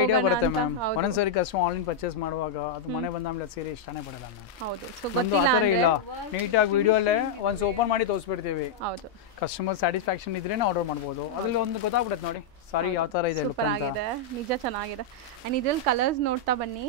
ಐಡಿಯಾ ಬರುತ್ತೆ ಮ್ಯಾಮ್. ಒಂದೊಂದ್ಸರಿ ಕಸ್ಟಮರ್ ಆನ್ಲೈನ್ ಪರ್ಚೇಸ್ ಮಾಡುವಾಗ ಅದು ಮನೆ ಬಂದಾದ್ಮೇಲೆ ಅದು ಸೀರೆ ಇಷ್ಟನೇ ಪಡಲ್ಲ ಮ್ಯಾಮ್. ಹೌದು, ಸೊ ಒಂದು ಗೊತ್ತಿಲ್ಲ ಆ ಥರ ಅಂದ್ರೆ ಇಲ್ಲ, ನೀಟಾಗಿ ವಿಡಿಯೋಲ್ಲೇ ಒನ್ಸ್ ಓಪನ್ ಮಾಡಿ ತೋರಿಸ್ಬಿಡ್ತೀವಿ. ಹೌದು, ಕಸ್ಟಮರ್ ಸ್ಯಾಟಿಸ್ಫ್ಯಾಕ್ಷನ್ ಇದ್ರೇನೆ ಆರ್ಡರ್ ಮಾಡ್ಬೋದು. ಅದ್ರಲ್ಲಿ ಒಂದು ಗೊತ್ತಾಗ್ಬಿಡುತ್ತೆ ನೋಡಿ ಸಾರಿ ಯಾವ ಥರ ಇದೆ ಲುಕ್ ಸೂಪರ್ ಅಂತ. ಆಗಿದೆ, ನಿಜ ಚೆನ್ನಾಗಿದೆ. ಆ್ಯಂಡ್ ಇದ್ರಲ್ಲಿ ಕಲರ್ಸ್ ನೋಡ್ತಾ ಬನ್ನಿ.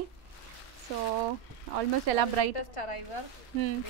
ಸೊ ಆಲ್ಮೋಸ್ಟ್ ಎಲ್ಲ ಬ್ರೈಟ್. ಅರೈವಲ್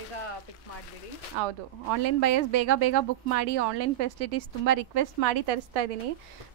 ಈಗ ಪಿಕ್ ಮಾಡಿಬಿಡಿ. ಹೌದು, ಆನ್ಲೈನ್ ಬಯರ್ಸ್ ಬೇಗ ಬುಕ್ ಮಾಡಿ. ಆನ್ಲೈನ್ ಫೆಸಿಲಿಟೀಸ್ ತುಂಬ ರಿಕ್ವೆಸ್ಟ್ ಮಾಡಿ ತರಿಸ್ತಾ ಇದ್ದೀನಿ.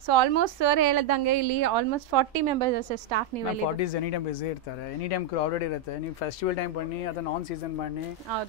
ಸೊ ಆಲ್ಮೋಸ್ಟ್ ಸರ್ ಹೇಳ್ದಂಗೆ ಇಲ್ಲಿ ಆಲ್ಮೋಸ್ಟ್ 40 ಮೆಂಬರ್ಸ್ ಅಷ್ಟೇ ಸ್ಟಾಫ್. ನೀವು 40 ಎನಿ ಟೈಮ್ ಬಿಸಿ ಇರ್ತಾರೆ, ಎನಿ ಟೈಮ್ ಕ್ರೌಡೆಡ್ ಇರುತ್ತೆ. ನೀವು ಫೆಸ್ಟಿವಲ್ ಟೈಮ್ ಬನ್ನಿ, ಅದು ನಾನ್ ಸೀಸನ್ ಬನ್ನಿ,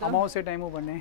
ಅಮಾವಾಸ್ಯೆ ಟೈಮು ಬನ್ನಿ,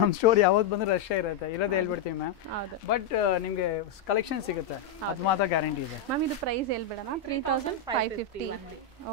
ನಮ್ಮ ಸ್ಟೋರ್ ಯಾವತ್ತು ಬಂದ್ರೆ ರಶ್ ಇರುತ್ತೆ, ಇರೋದೇ ಹೇಳ್ಬಿಡ್ತೀವಿ ಮ್ಯಾಮ್. ಹೌದು, ಬಟ್ ನಿಮಗೆ ಕಲೆಕ್ಷನ್ ಸಿಗುತ್ತೆ, ಅದು ಮಾತ್ರ ಗ್ಯಾರಂಟಿ ಇದೆ ಮ್ಯಾಮ್. ಇದು ಪ್ರೈಸ್ ಹೇಳ್ಬೇಡಣ, 3550.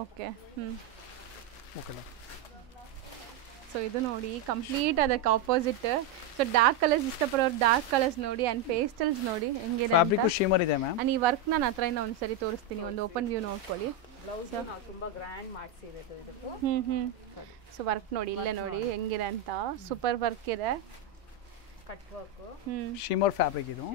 Okay, okay. ಸೊ ಇದು ನೋಡಿ ಕಂಪ್ಲೀಟ್ ಅದಕ್ಕೆ ಆಪೋಸಿಟ್. ಸೊ ಡಾರ್ಕ್ ಕಲರ್ಸ್ ಇಷ್ಟಪಡೋರು ಡಾರ್ಕ್ ಕಲರ್ಸ್ ನೋಡಿ, ಆ್ಯಂಡ್ ಪೇಸ್ಟಲ್ಸ್ ನೋಡಿ ಹೆಂಗಿದೆ. ಫ್ಯಾಬ್ರಿಕ್ ಶಿಮರ್ ಇದೆ ಮ್ಯಾಮ್. ಆ್ಯಂಡ್ ಈ ವರ್ಕ್ ನಾನು ಹತ್ರದಿಂದ ಒಂದ್ಸರಿ ತೋರಿಸ್ತೀನಿ, ಒಂದು ಓಪನ್ ವ್ಯೂ ನೋಡ್ಕೊಳ್ಳಿ. ಬ್ಲೌಸ್ ನಾವು ತುಂಬಾ ಗ್ರ್ಯಾಂಡ್ ಮಾಡಿಸಿರೋದು ಇದಕ್ಕೆ. ಸೊ ವರ್ಕ್ ನೋಡಿ, ಇಲ್ಲೇ ನೋಡಿ ಹೆಂಗಿದೆ ಅಂತ. ಸೂಪರ್ ವರ್ಕ್ ಇದೆ, ಕಟ್ ವರ್ಕ್, ಶಿಮರ್ ಫ್ಯಾಬ್ರಿಕ್ ಇದು,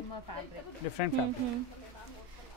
ಡಿಫ್ರೆಂಟ್ ಫ್ಯಾಬ್ರಿಕ್.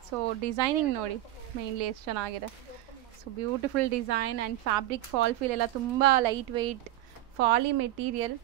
ಸೊ ಡಿಸೈನಿಂಗ್ ನೋಡಿ ಮೇನ್ಲಿ ಎಷ್ಟು ಚೆನ್ನಾಗಿದೆ. So beautiful design and fabric fall feel ಎಲ್ಲ ತುಂಬ ಲೈಟ್ ವೆಯ್ಟ್ ಫಾಲಿ ಮೆಟೀರಿಯಲ್.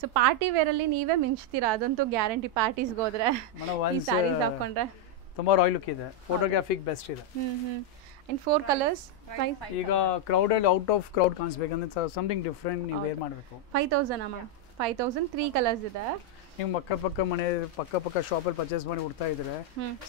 ಸೊ ಪಾರ್ಟಿ ವೇರಲ್ಲಿ ನೀವೇ ಮಿಂಚ್ತೀರಾ, ಅದಂತೂ ಗ್ಯಾರಂಟಿ. ಪಾರ್ಟೀಸ್ಗೆ ಹೋದ್ರೆ ಈ ಸ್ಯಾರೀಸ್ ಹಾಕೊಂಡ್ರೆ ತುಂಬಾ ರಾಯಲ್ ಲುಕ್ ಇದೆ, ಫೋಟೋಗ್ರಾಫಿಕ್ ಬೆಸ್ಟ್ ಇದೆ. And 4 colours. ಈಗ ಕ್ರೌಡಲ್ಲಿ ಔಟ್ ಆಫ್ ಕ್ರೌಡ್ ಕಾಣಿಸ್ಬೇಕಂದ್ರೆ ಸಮಥಿಂಗ್ ಡಿಫ್ರೆಂಟ್ ನೀವು ವೇರ್ ಮಾಡಬೇಕು. 5000 ಮ್ಯಾಮ್. 5000 3 ಕಲರ್ಸ್ ಇದೆ. ನೀವು ಪಕ್ಕ ಶಾಪಲ್ಲಿ ಪರ್ಚೇಸ್ ಮಾಡಿ ಉಡ್ತಾ ಇದ್ರೆ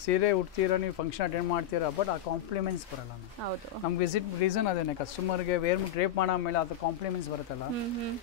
ಸೀರೆ ಉಡ್ತೀರಾ, ನೀವು ಫಂಕ್ಷನ್ ಅಟೆಂಡ್ ಮಾಡ್ತೀರಾ, ಬಟ್ ಆ ಕಾಂಪ್ಲಿಮೆಂಟ್ಸ್ ಬರಲ್ಲ. ಹೌದು, ನಮ್ಗೆ ವಿಸಿಟ್ ರೀಸನ್ ಅದೇನೆ, ಕಸ್ಟಮರ್ಗೆ ವೇರ್ ಡ್ರೇಪ್ ಮಾಡೋ ಮೇಲೆ ಅದು ಕಾಂಪ್ಲಿಮೆಂಟ್ಸ್ ಬರುತ್ತಲ್ಲ,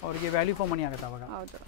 ಅವ್ರಿಗೆ ವ್ಯಾಲ್ಯೂ ಫಾರ್ ಮನಿ ಆಗುತ್ತೆ ಅವಾಗ. ಹೌದು.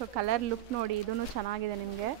ಸೊ ಕಲರ್ ಲುಕ್ ನೋಡಿ, ಇದೂ ಚೆನ್ನಾಗಿದೆ ನಿಮಗೆ.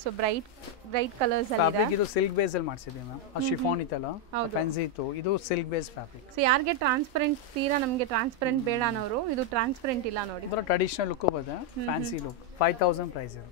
ಸೊ ಬ್ರೈಟ್ ಕಲರ್ಸ್ ಅಲ್ಲಿ ಫ್ಯಾಬ್ರಿಕ್ ಇದು ಸಿಲ್ಕ್ ಬೇಸ್ ಅಲ್ಲಿ ಮಾಡಿಸಿದ್ದೀವಿ ಮ್ಯಾಮ್. ಆ ಶಿಫಾನ್ ಇತ್ತಲ್ಲ ಫ್ಯಾನ್ಸಿ ಇತ್ತು, ಇದು ಸಿಲ್ಕ್ ಬೇಸ್ ಫ್ಯಾಬ್ರಿಕ್. ಸೊ ಯಾರಿಗೆ ಟ್ರಾನ್ಸ್ಪರೆಂಟ್ ತೀರಾ ನಮಗೆ ಟ್ರಾನ್ಸ್ಪರೆಂಟ್ ಬೇಡ ಅನ್ನೋರು ಇದು ಟ್ರಾನ್ಸ್ಪರೆಂಟ್ ಇಲ್ಲ ನೋಡಿ. ಇದರ ಟ್ರೆಡಿಷನಲ್ ಲುಕ್ ಬರುತ್ತೆ, ಫ್ಯಾನ್ಸಿ ಲುಕ್. 5000 ಪ್ರೈಸ್ ಇದೆ.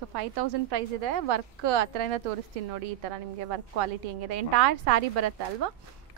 ಸೊ 5000 ಪ್ರೈಸ್ ಇದೆ. ವರ್ಕ್ ಹತ್ರದಿಂದ ತೋರಿಸ್ತೀನಿ ನೋಡಿ, ಈ ತರ ನಿಮಗೆ ವರ್ಕ್ ಕ್ವಾಲಿಟಿ ಹೆಂಗಿದೆ. ಎಂಟೈರ್ ಸ್ಯಾರಿ ಬರುತ್ತೆ ಅಲ್ವಾ?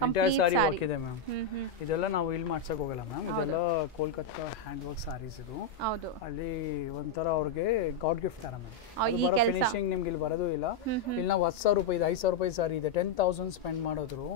ಎಂಟೈರ್ ಸಾರಿ ವರ್ಕ್ ಇದೆ ಮ್ಯಾಮ್. ಇದೆಲ್ಲ ನಾವು ಇಲ್ಲಿ ಮಾಡ್ಸಕ್ ಹೋಗಲ್ಲ ಮ್ಯಾಮ್, ಇದೆಲ್ಲ ಕೋಲ್ಕತ್ತಾ ಹ್ಯಾಂಡ್ ವರ್ಕ್ ಸಾರೀಸ್ ಇದು. ಹೌದು, ಅಲ್ಲಿ ಒಂಥರ ಅವ್ರಿಗೆ ಗಾಡ್ ಗಿಫ್ಟ್ ತರ ಮ್ಯಾಮ್. ಈ ಕೆಲಸ ಫಿನಿಶಿಂಗ್ ನಿಮ್ಗೆ ಇಲ್ಲಿ ಬರೋದು ಇಲ್ಲ. ಇಲ್ಲಿ ನಾವು 10,000 ರೂಪಾಯಿ 5,000 ರೂಪಾಯಿ ಸಾರಿ ಇದೆ, 10,000 ಸ್ಪೆಂಡ್ ಮಾಡೋದ್ರು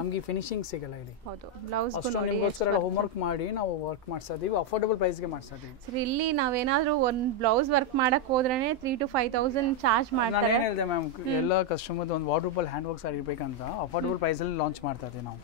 ನಮ್ಗೆ ಫಿನಿಶಿಂಗ್ ಸಿಗಲ್ಲ ಇಲ್ಲಿ. ಹೌದು, ಬ್ಲೌಸ್ ನಿಮ್ಗೋಸ್ಕರ ಹೋಮ್ ವರ್ಕ್ ಮಾಡಿ ನಾವು ವರ್ಕ್ ಮಾಡ್ಸಾ ಇದೀವಿ, ಅಫೋರ್ಡಬಲ್ ಪ್ರೈಸ್ಗೆ ಮಾಡ್ಸಾ ಇದೀವಿ. ಸರ್ ಇಲ್ಲಿ ನಾವೇನಾದ್ರೂ ಒಂದು ಬ್ಲೌಸ್ ವರ್ಕ್ ಮಾಡಕ್ ಹೋದ್ರೇನೆ 3,000 to 5,000 ಚಾರ್ಜ್ ಮಾಡ್ತಾರೆ. ನಾನು ಏನು ಹೇಳಿದೆ ಮ್ಯಾಮ್, ಎಲ್ಲ ಕಸ್ಟಮರ್ ಒಂದು ವಾರ್ಡ್ರೋಬಲ್ ಹ್ಯಾಂಡ್ ವರ್ಕ್ ಸಾರಿ ಇರ್ಬೇಕಂತ ಅಫೋರ್ಡಬಲ್ ಪ್ರೈಸ್ ಅಲ್ಲಿ ಲಾಂಚ್ ಮಾಡ್ತಾ ಇದೀವಿ ನಾವು.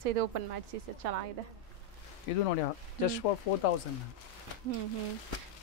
ಸೊ ಇದು ಓಪನ್ ಮಾಡಿಸಿ ಸರ್, ಚೆನ್ನಾಗಿದೆ. ಇದು ನೋಡಿ ಜಸ್ಟ್ ಫಾರ್ 4,000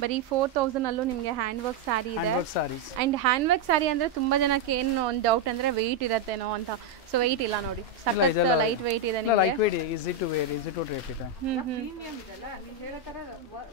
ಬರೀ 4,000 ಅಲ್ಲೂ ನಿಮಗೆ ಹ್ಯಾಂಡ್ ವರ್ಕ್ ಸ್ಯಾರಿ ಇದೆ. Sarees and hand work saree ಅಂದ್ರೆ ತುಂಬಾ ಜನಕ್ಕೆ ಏನು ಒಂದು ಡೌಟ್ ಅಂದ್ರೆ ವೆಯ್ಟ್ ಇರತ್ತೇನೋ ಅಂತ. ಸೊ ವೆಯ್ಟ್ ಇಲ್ಲ ನೋಡಿ, ಸಖತ್ ಲೈಟ್ ವೆಯ್ಟ್ ಇದೆ ನಿಮಗೆ. Light weight, easy to wear, easy to drape ಇದೆ. ಪ್ರೀಮಿಯಂ ಇದೆಲ್ಲ ನೀವು ಹೇಳೋ ತರ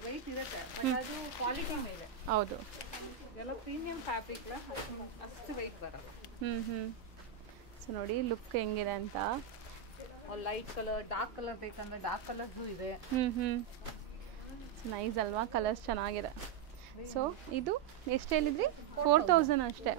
ವೆಯ್ಟ್ ಇರುತ್ತೆ, ಅದು ಕ್ವಾಲಿಟಿ ಮೇಲೆ. ಹೌದು, ಎಲ್ಲ ಪ್ರೀಮಿಯಂ ಫ್ಯಾಬ್ರಿಕ್ ಅಷ್ಟು ವೆಯ್ಟ್ ಬರಲ್ಲ. ಸೊ ನೋಡಿ ಲುಕ್ ಹೆಂಗಿದೆ ಅಂತ. ಲೈಟ್ ಕಲರ್, ಡಾರ್ಕ್ ಕಲರ್ ಬೇಕಂದ್ರೆ ಡಾರ್ಕ್ ಕಲರ್ಸು ಇದೆ. ನೈಸ್ ಅಲ್ವಾ, ಕಲರ್ಸ್ ಚೆನ್ನಾಗಿದೆ. ಸೊ ಇದು ಎಷ್ಟು ಹೇಳಿದ್ರಿ 4000 ಅಷ್ಟೇ.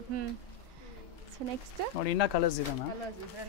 ಸೊ ನೆಕ್ಸ್ಟ್ ನೋಡಿ ಇನ್ನ ಕಲರ್ಸ್ ಇದೆ ಮ್ಯಾಮ್.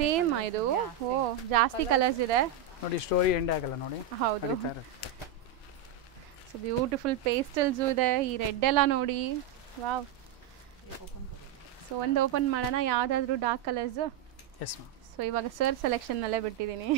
ಸೇಮ್ ಇದು. ಓ ಜಾಸ್ತಿ ಕಲರ್ಸ್ ಇದೆ ನೋಡಿ, ಸ್ಟೋರಿ ಎಂಡ್ ಆಗಲ್ಲ ನೋಡಿ. ಹೌದು. ಸೊ ಬ್ಯೂಟಿಫುಲ್ ಪೇಸ್ಟಲ್ಸು ಇದೆ. ಈ ರೆಡ್ ಎಲ್ಲ ನೋಡಿ, ವಾವ್. ಸೊ ಒಂದು ಓಪನ್ ಮಾಡೋಣ, ಯಾವುದಾದ್ರೂ dark colours. Yes ma'am. So ಇವಾಗ ಸರ್ ಸೆಲೆಕ್ಷನ್ನಲ್ಲೇ ಬಿಟ್ಟಿದ್ದೀನಿ.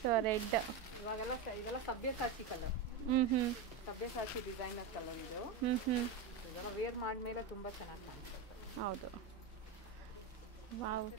ಸೊ ರೆಡ್, ಇವಾಗೆಲ್ಲ ಇದೆಲ್ಲ ಸಭ್ಯಸಾಚಿ ಕಲರ್. ಸಭ್ಯಸಾಚಿ ಡಿಸೈನರ್ ಕಲರ್ ಇದು. ಇದೆಲ್ಲ ವೇರ್ ಮಾಡಿದ್ಮೇಲೆ ತುಂಬ ಚೆನ್ನಾಗಿ ಕಾಣಿಸುತ್ತೆ. ಹೌದು. ವಾವ್.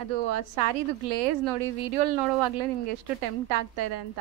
ಅದು ಆ ಸ್ಯಾರಿದು ಗ್ಲೇಸ್ ನೋಡಿ, ವಿಡಿಯೋಲಿ ನೋಡುವಾಗಲೇ ನಿಮ್ಗೆ ಎಷ್ಟು ಟೆಂಪ್ಟ್ ಆಗ್ತಾ ಇದೆ ಅಂತ.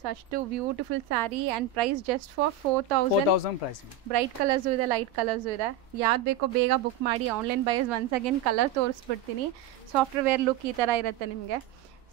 ಸೊ ಅಷ್ಟು beautiful sari and price just for 4000 price. Bright colours ಇದೆ, ಲೈಟ್ ಕಲರ್ಸು ಇದೆ. ಯಾವ್ದು ಬೇಕೋ ಬೇಗ ಬುಕ್ ಮಾಡಿ. ಆನ್ಲೈನ್ ಬೈಸ್ ಒನ್ಸ್ ಅಗೇನ್ ಕಲರ್ ತೋರಿಸ್ಬಿಡ್ತೀನಿ. ಸಾಫ್ಟ್ವೇರ್ ಲುಕ್ ಈ ಥರ ಇರುತ್ತೆ ನಿಮಗೆ.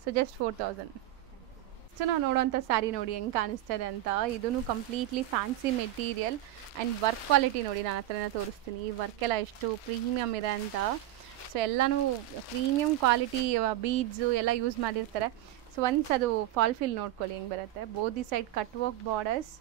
So just 4000. ಸೊ ನಾವು ನೋಡೋಂಥ ಸ್ಯಾರಿ ನೋಡಿ ಹೆಂಗೆ ಕಾಣಿಸ್ತಾ ಇದೆ ಅಂತ. ಇದೂ completely fancy material and work quality ನೋಡಿ, ನಾನು ಹತ್ರನೇ ತೋರಿಸ್ತೀನಿ. ಈ ವರ್ಕೆಲ್ಲ ಎಷ್ಟು ಪ್ರೀಮಿಯಮ್ ಇದೆ ಅಂತ. ಸೊ ಎಲ್ಲನೂ ಪ್ರೀಮಿಯಮ್ ಕ್ವಾಲಿಟಿ ಬೀಡ್ಸು ಎಲ್ಲ ಯೂಸ್ ಮಾಡಿರ್ತಾರೆ. ಸೊ ಒನ್ಸ್ ಅದು ಫಾಲ್ ಫಿಲ್ ನೋಡ್ಕೊಳ್ಳಿ ಹೆಂಗೆ ಬರುತ್ತೆ. Both the side cut work borders.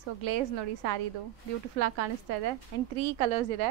So glaze ನೋಡಿ ಸ್ಯಾರಿದು ಬ್ಯೂಟಿಫುಲ್ಲಾಗಿ ಕಾಣಿಸ್ತಾ ಇದೆ. ಆ್ಯಂಡ್ 3 ಕಲರ್ಸ್ ಇದೆ,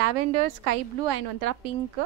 ಲ್ಯಾವೆಂಡರ್, ಸ್ಕೈ ಬ್ಲೂ ಆ್ಯಂಡ್ ಒಂಥರ ಪಿಂಕ್.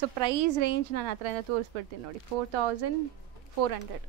ಸೊ ಪ್ರೈಸ್ ರೇಂಜ್ ನಾನು ಹತ್ರದಿಂದ ತೋರಿಸ್ಬಿಡ್ತೀನಿ ನೋಡಿ, 4400.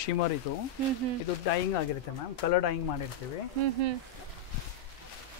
ಶಿಮರ್ ಇದು. ಇದು ಡೈಯಿಂಗ್ ಆಗಿರುತ್ತೆ ಮ್ಯಾಮ್, ಕಲರ್ ಡೈಯಿಂಗ್ ಮಾಡಿರ್ತೀವಿ.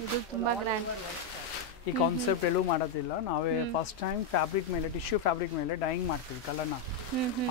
ಇದು ತುಂಬ ಗ್ರ್ಯಾಂಡ್. ಈ ಕಾನ್ಸೆಪ್ಟ್ ಎಲ್ಲೂ ಮಾಡೋದಿಲ್ಲ. ನಾವೇ ಫಸ್ಟ್ ಟೈಮ್ ಫ್ಯಾಬ್ರಿಕ್ ಮೇಲೆ, ಟಿಶ್ಯೂ ಫ್ಯಾಬ್ರಿಕ್ ಮೇಲೆ ಡೈಯಿಂಗ್ ಮಾಡ್ತೀವಿ ಕಲರ್ನ.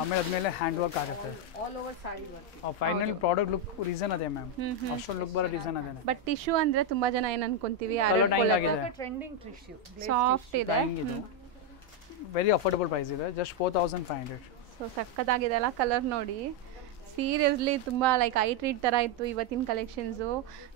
ಆಮೇಲೆ ಅದ್ಮೇಲೆ ಹ್ಯಾಂಡ್ ವರ್ಕ್ ಆಗುತ್ತೆ. All over sari work. Final product look reason ಅದೇ ಮ್ಯಾಮ್. ಅಷ್ಟೊಂದು ಲುಕ್ ಬರೋ ರೀಸನ್ ಅದೇ. ಬಟ್ ಟಿಶ್ಯೂ ಅಂದ್ರೆ ತುಂಬಾ ಜನ ಏನ್ ಅನ್ಕೊಂತೀವಿ, ಟ್ರೆಂಡಿಂಗ್ ಟಿಶ್ಯೂ ಸಾಫ್ಟ್ ಇದೆ. ವೆರಿ ಅಫೋರ್ಡಬಲ್ ಪ್ರೈಸ್ ಇದೆ, ಜಸ್ಟ್ 4500. ಸೊ ಸಕ್ಕತ್ತಾಗಿದೆ ಅಲ್ಲ ಕಲರ್ ನೋಡಿ. ಸೀರಿಯಸ್ಲಿ ತುಂಬ ಲೈಕ್ ಐ ಟ್ರೀಟ್ ಥರ ಇತ್ತು ಇವತ್ತಿನ ಕಲೆಕ್ಷನ್ಸು.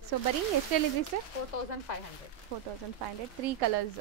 ಸೊ ಬರೀ ಎಷ್ಟು ಹೇಳಿದ್ರಿ ಸರ್? 4500. 4500, 3 ಕಲರ್ಸ್.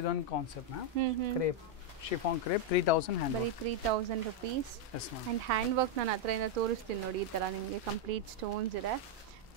ಇದೊಂದು concept ma'am. Crepe, chiffon crepe, 3000 hand ಬರೀ 3000 ರುಪೀಸ್. ಆ್ಯಂಡ್ ಹ್ಯಾಂಡ್ ವರ್ಕ್ ನಾನು ಹತ್ರದಿಂದ ತೋರಿಸ್ತೀನಿ ನೋಡಿ. ಈ ಥರ ನಿಮಗೆ ಕಂಪ್ಲೀಟ್ ಸ್ಟೋನ್ಸ್ ಇದೆ.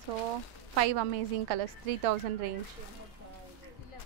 So 5 amazing colours, 3000 range.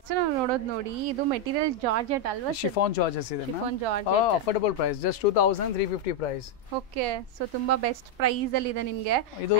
So ನಾವು ನೋಡೋದು ನೋಡಿ, ಇದು ಮೆಟೀರಿಯಲ್ ಜಾರ್ಜೆಟ್ ಅಲ್ವಾ? ಶಿಫಾನ್ ಜಾರ್ಜೆಸ್ ಇದೆ chiffon georgette. Affordable price, just 2350 price. Okay. So ತುಂಬಾ ಬೆಸ್ಟ್ ಪ್ರೈಸ್ ಅಲ್ಲಿ ಇದೆ ನಿಮಗೆ. ಇದು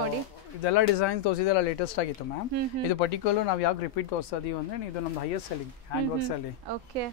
ನೋಡಿ, ಇದೆಲ್ಲ ಡಿಸೈನ್ ತೋರಿಸಿದೆಲ್ಲ ಲೇಟೆಸ್ಟ್ ಆಗಿತ್ತು ಮ್ಯಾಮ್. ಇದು ಪರ್ಟಿಕ್ಯುಲರ್ ನಾವು ಯಾಕೆ ರಿಪೀಟ್ ತೋರಿಸ್ತಾ ಇದೀವಿ ಅಂದ್ರೆ, ಇದು ನಮ್ದು ಹೈಯೆಸ್ಟ್ ಸೆಲ್ಲಿಂಗ್ ಹ್ಯಾಂಡ್ ವರ್ಕ್ಸ್ ಅಲ್ಲಿ. ಓಕೆ.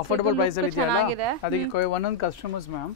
ಅಫೋರ್ಡಬಲ್ ಪ್ರೈಸ್ ಅಲ್ಲಿ ಇದೆಯಲ್ಲ, ಅದಕ್ಕೆ ಒಂದೊಂದು ಕಸ್ಟಮರ್ಸ್ ಮ್ಯಾಮ್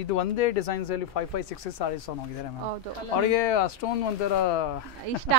ಇದು ಒಂದೇ ಡಿಸೈನ್ಸ್ ಅಲ್ಲಿ 5-6 ಸಾರೀಸ್ ಹೋಗಿದ್ದಾರೆ ಮ್ಯಾಮ್. ಅವರಿಗೆ ಅಷ್ಟೊಂದು ಒಂಥರ ಇಷ್ಟ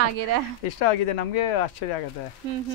ಆಗಿದೆ. ನಮಗೆ ಆಶ್ಚರ್ಯ ಆಗುತ್ತೆ.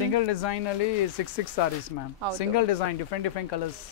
ಸಿಂಗಲ್ ಡಿಸೈನ್ ಅಲ್ಲಿ 6 sarees ma'am. Single design, different colours.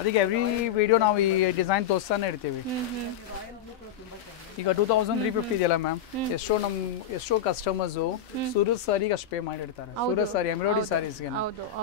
ಅದಕ್ಕೆ ಎವ್ರಿ ವಿಡಿಯೋ ನಾವು ಈ ಡಿಸೈನ್ ತೋರಿಸ್ತಾನೆ ಇರ್ತೀವಿ. ಈಗ 2350 ಇದೆಯಲ್ಲ ಮ್ಯಾಮ್, ಎಷ್ಟೋ ಕಸ್ಟಮರ್ಸು ಸೂರತ್ ಸಾರಿಗೆ ಅಷ್ಟು ಪೇ ಮಾಡಿರ್ತಾರೆ. ಸೂರತ್ ಸಾರಿ, ಎಂಬ್ರಾಯ್ಡ್ರಿ ಸಾರೀಸ್ಗೆ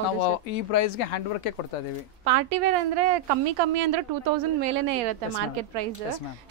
ನಾವು ಈ ಪ್ರೈಸ್ಗೆ ಹ್ಯಾಂಡ್ ವರ್ಕೆ ಕೊಡ್ತಾ ಇದೀವಿ. ಪಾರ್ಟಿ ವೇರ್ ಅಂದ್ರೆ ಕಮ್ಮಿ ಅಂದ್ರೆ 2000 ಮೇಲೆನೇ ಇರುತ್ತೆ ಮಾರ್ಕೆಟ್ ಪ್ರೈಸ್.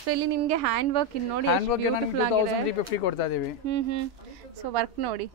ಸೊ ಇಲ್ಲಿ ನಿಮಗೆ ಹ್ಯಾಂಡ್ ವರ್ಕ್ ನೋಡಿ, ಹ್ಯಾಂಡ್ ವರ್ಕ್ ನಮಗೆ 2350 ಕೊಡ್ತಾ ಇದೀವಿ. ಸೊ ವರ್ಕ್ ನೋಡಿ,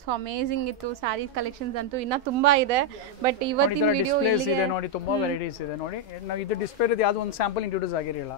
ಸೊ ಅಮೇಜಿಂಗ್ ಇತ್ತು. ಸ್ಯಾರಿ ಕಲೆಕ್ಷನ್ಸ್ ಅಂತೂ ಇನ್ನ ತುಂಬಾ ಇದೆ. ಬಟ್ ಇವತ್ತಿನ ವಿಡಿಯೋ ಇದೆ ನೋಡಿ, ತುಂಬಾ ವೆರೈಟೀಸ್ ಇದೆ ನೋಡಿ. ನಾವು ಇದು ಡಿಸ್ಪ್ಲೇ ಇರೋದು ಯಾವ್ದು ಒಂದು ಸ್ಯಾಂಪಲ್ ಇಂಟ್ರೊಡ್ಯೂಸ್ ಆಗಿರಲಿಲ್ಲ.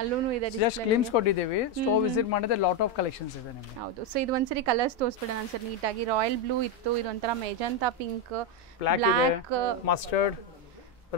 ಅಲ್ಲೂ ಇದೆ, ಜಸ್ಟ್ ಗ್ಲಿಮ್ಸ್ ಕೊಟ್ಟಿದ್ದೀವಿ. ಸ್ಟೋರ್ ವಿಸಿಟ್ ಮಾಡಿದ್ರೆ ಲಾಟ್ ಆಫ್ ಕಲೆಕ್ಷನ್ಸ್ ಇದೆ ನಿಮಗೆ. ಹೌದು. ಸೊ ಇದು ಒಂದ್ಸರಿ ಕಲರ್ಸ್ ತೋರಿಸ್ಬಿಡೋಣ ಸರ್ ನೀಟಾಗಿ. ರಾಯಲ್ ಬ್ಲೂ ಇತ್ತು, ಇದೊಂಥರ magenta pink, black, mustard,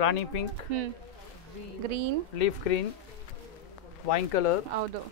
rani pink, green, leaf green, wine colour, ಹೌದು,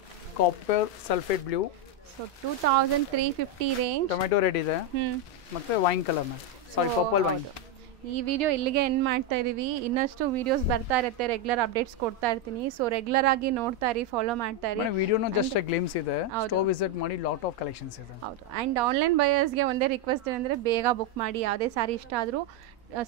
copper sulphate blue. So 2350 range. Tomato red ಇದೆ, ಮತ್ತೆ wine colour ma'am, sorry purple wine. ಈ ವಿಡಿಯೋ ಇಲ್ಲಿಗೆ ಎಂಡ್ ಮಾಡ್ತಾ ಇದೀವಿ. ಇನ್ನಷ್ಟು ವಿಡಿಯೋಸ್ ಬರ್ತಾ ಇರುತ್ತೆ, ರೆಗ್ಯುಲರ್ ಅಪ್ಡೇಟ್ಸ್ ಕೊಡ್ತಾ ಇರ್ತೀನಿ. ಸೊ ರೆಗ್ಯುಲರ್ ಆಗಿ ನೋಡ್ತಾ ಇರಿ, ಫಾಲೋ ಮಾಡ್ತಾ ಇರಿ. ವಿಡಿಯೋನು ಜಸ್ಟ್ ಗ್ಲಿಮ್ಸ್ ಇದೆ, ಸ್ಟೋರ್ ವಿಸಿಟ್ ಮಾಡಿ, ಲಾಟ್ ಆಫ್ ಕಲೆಕ್ಷನ್ಸ್ ಇದೆ. ಹೌದು. ಆ್ಯಂಡ್ ಆನ್ಲೈನ್ ಬಯರ್ಸ್ಗೆ ಒಂದೇ ರಿಕ್ವೆಸ್ಟ್ ಏನಂದರೆ, ಬೇಗ ಬುಕ್ ಮಾಡಿ. ಯಾವುದೇ ಸಾರಿ ಇಷ್ಟ ಆದರೂ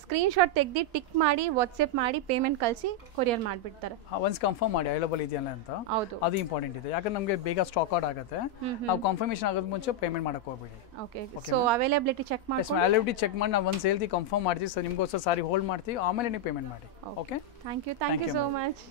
ಸ್ಕ್ರೀನ್ಶಾಟ್ ತೆಗೆದು ಟಿಕ್ ಮಾಡಿ, ವಾಟ್ಸಪ್ ಮಾಡಿ, ಪೇಮೆಂಟ್ ಕಳಿಸಿ ಕೊರಿಯರ್ ಮಾಡಿಬಿಡ್ತಾರೆ. ಒನ್ಸ್ ಕನ್ಫರ್ಮ್ ಮಾಡಿ ಅವೈಲೇಬಲ್ ಇದೆಯಲ್ಲ ಅಂತ. ಹೌದು, ಅದು ಇಂಪಾರ್ಟೆಂಟ್ ಇದೆ. ಯಾಕಂದ್ರೆ ನಮಗೆ ಬೇಗ ಸ್ಟಾಕ್ ಔಟ್ ಆಗುತ್ತೆ. ನಾವು ಕನ್ಫರ್ಮೇಷನ್ ಆಗೋದು ಮುಂಚೆ ಪೇಮೆಂಟ್ ಮಾಡಕ್ಕೆ ಹೋಗ್ಬೇಡಿ. ಓಕೆ. ಸೊ ಅವೈಲೇಬಿಲಿಟಿ ಚೆಕ್ ಮಾಡಿ, ಅವೈಲೇಬಿಲಿಟಿ ಚೆಕ್ ಮಾಡಿ ನಾವು ಒಂದು ಸೇಲ್ತಿ ಕನ್ಫರ್ಮ್ ಮಾಡ್ತೀವಿ. ಸೊ ನಿಮಗೋಸ್ಕರ ಸಾರಿ ಹೋಲ್ಡ್ ಮಾಡ್ತೀವಿ, ಆಮೇಲೆ ನೀವು ಪೇಮೆಂಟ್ ಮಾಡಿ. Okay. Thank you so much.